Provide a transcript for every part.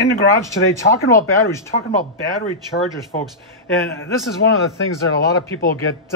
in the garage today talking about batteries, talking about battery chargers, folks. And this is one of the things that a lot of people get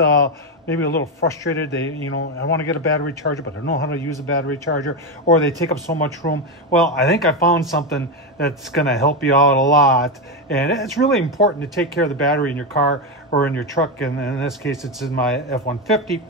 maybe a little frustrated. They, you know, I want to get a battery charger, but I don't know how to use a battery charger, or they take up so much room. Well, I think I found something that's going to help you out a lot. And it's really important to take care of the battery in your car or in your truck. And in this case, it's in my F-150.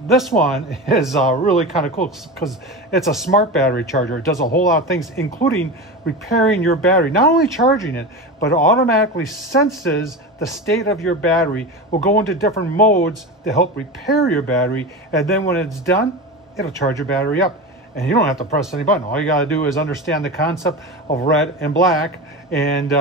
This one is really kind of cool because it's a smart battery charger. It does a whole lot of things, including repairing your battery. Not only charging it, but it automatically senses the state of your battery, will go into different modes to help repair your battery. And then when it's done, it'll charge your battery up. And you don't have to press any button. All you got to do is understand the concept of red and black, and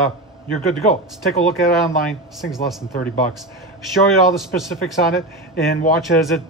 you're good to go. Let's take a look at it online. This thing's less than 30 bucks. Show you all the specifics on it and watch as it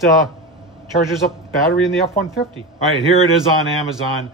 charges up the battery in the F-150. All right, here it is on Amazon.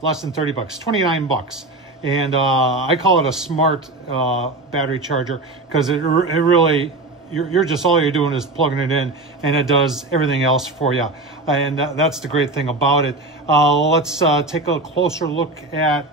Less than 30 bucks, 29 bucks. And I call it a smart battery charger because it really, you're just, all you're doing is plugging it in and it does everything else for you. And that's the great thing about it. Let's take a closer look at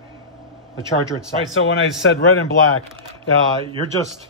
the charger itself. All right, so when I said red and black, you're just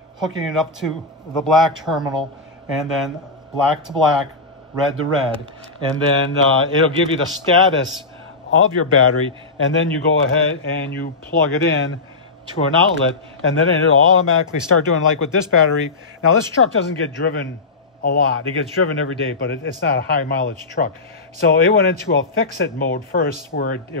hooking it up to the black terminal, and then black to black, red to red, and then it'll give you the status of your battery, and then you go ahead and you plug it in to an outlet, and then it'll automatically start doing, like with this battery. Now this truck doesn't get driven a lot. It gets driven every day, but it's not a high mileage truck. So it went into a fix-it mode first, where it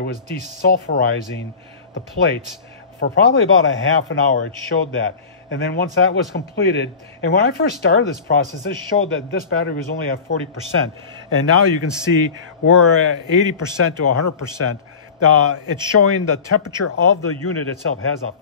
was desulfurizing the plates for probably about a half an hour. It showed that. And then once that was completed, and when I first started this process, this showed that this battery was only at 40%. And now you can see we're at 80% to 100%. It's showing the temperature of the unit itself. It has a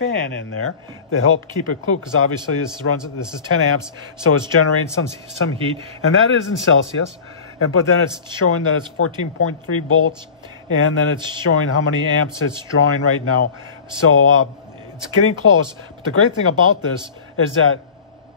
fan in there to help keep it cool, because obviously this is 10 amps, so it's generating some heat, and that is in Celsius. But then it's showing that it's 14.3 volts, and then it's showing how many amps it's drawing right now. So it's getting close. But the great thing about this is that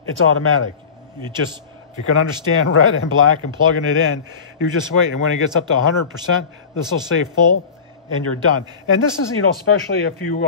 it's automatic. You just, if you can understand red and black and plugging it in, you just wait. And when it gets up to 100%, this will say full, and you're done. And this is, you know, especially if you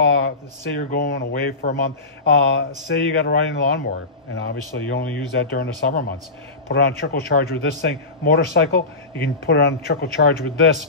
say you're going away for a month, say you got to ride in a lawnmower, and obviously you only use that during the summer months. Put it on trickle charge with this thing. Motorcycle, you can put it on trickle charge with this.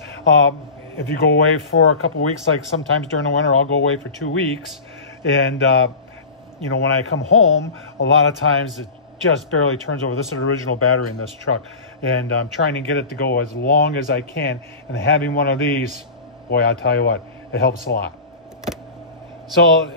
If you go away for a couple of weeks, like sometimes during the winter, I'll go away for 2 weeks. And, you know, when I come home, a lot of times it just barely turns over. This is an original battery in this truck. And I'm trying to get it to go as long as I can. And having one of these, boy, I'll tell you what, it helps a lot. So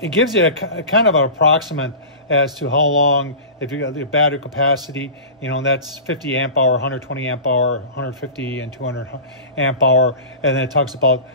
it gives you a kind of an approximate as to how long, if you got the battery capacity, you know, that's 50 amp hour, 120 amp hour, 150 and 200 amp hour. And then it talks about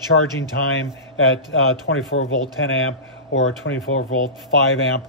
charging time at 24 volt 10 amp or 24 volt 5 amp.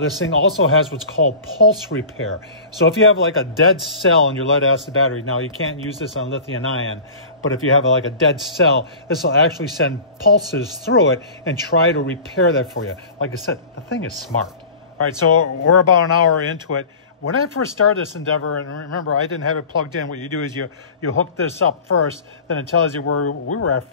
This thing also has what's called pulse repair. So if you have like a dead cell in your lead acid battery, now you can't use this on lithium ion, but if you have like a dead cell, this will actually send pulses through it and try to repair that for you. Like I said, the thing is smart. All right, so we're about an hour into it. When I first started this endeavor, and remember, I didn't have it plugged in, what you do is you hook this up first, then it tells you where we were at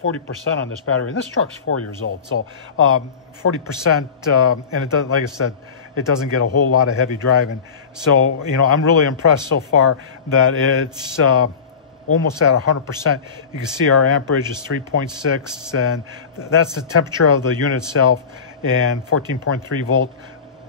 40% on this battery. And this truck's 4 years old, so 40%, and it does, like I said, it doesn't get a whole lot of heavy driving. So, you know, I'm really impressed so far that it's almost at 100%. You can see our amperage is 3.6, and that's the temperature of the unit itself, and 14.3 volt.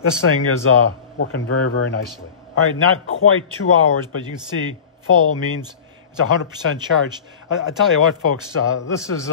This thing is working very, very nicely. All right, not quite 2 hours, but you can see full means it's 100% charged. I tell you what, folks, this is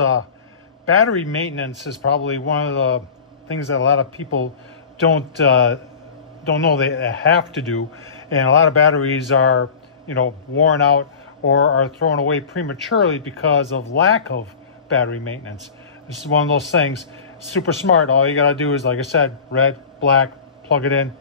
battery maintenance is probably one of the things that a lot of people don't know they have to do, and a lot of batteries are, you know, worn out or are thrown away prematurely because of lack of battery maintenance. This is one of those things. Super smart. All you got to do is, like I said, red, black, plug it in,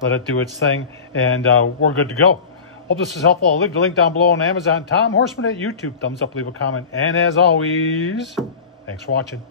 let it do its thing, and we're good to go. Hope this is helpful. I'll leave the link down below on Amazon. Tom Horsman at YouTube. Thumbs up, leave a comment, and as always, thanks for watching.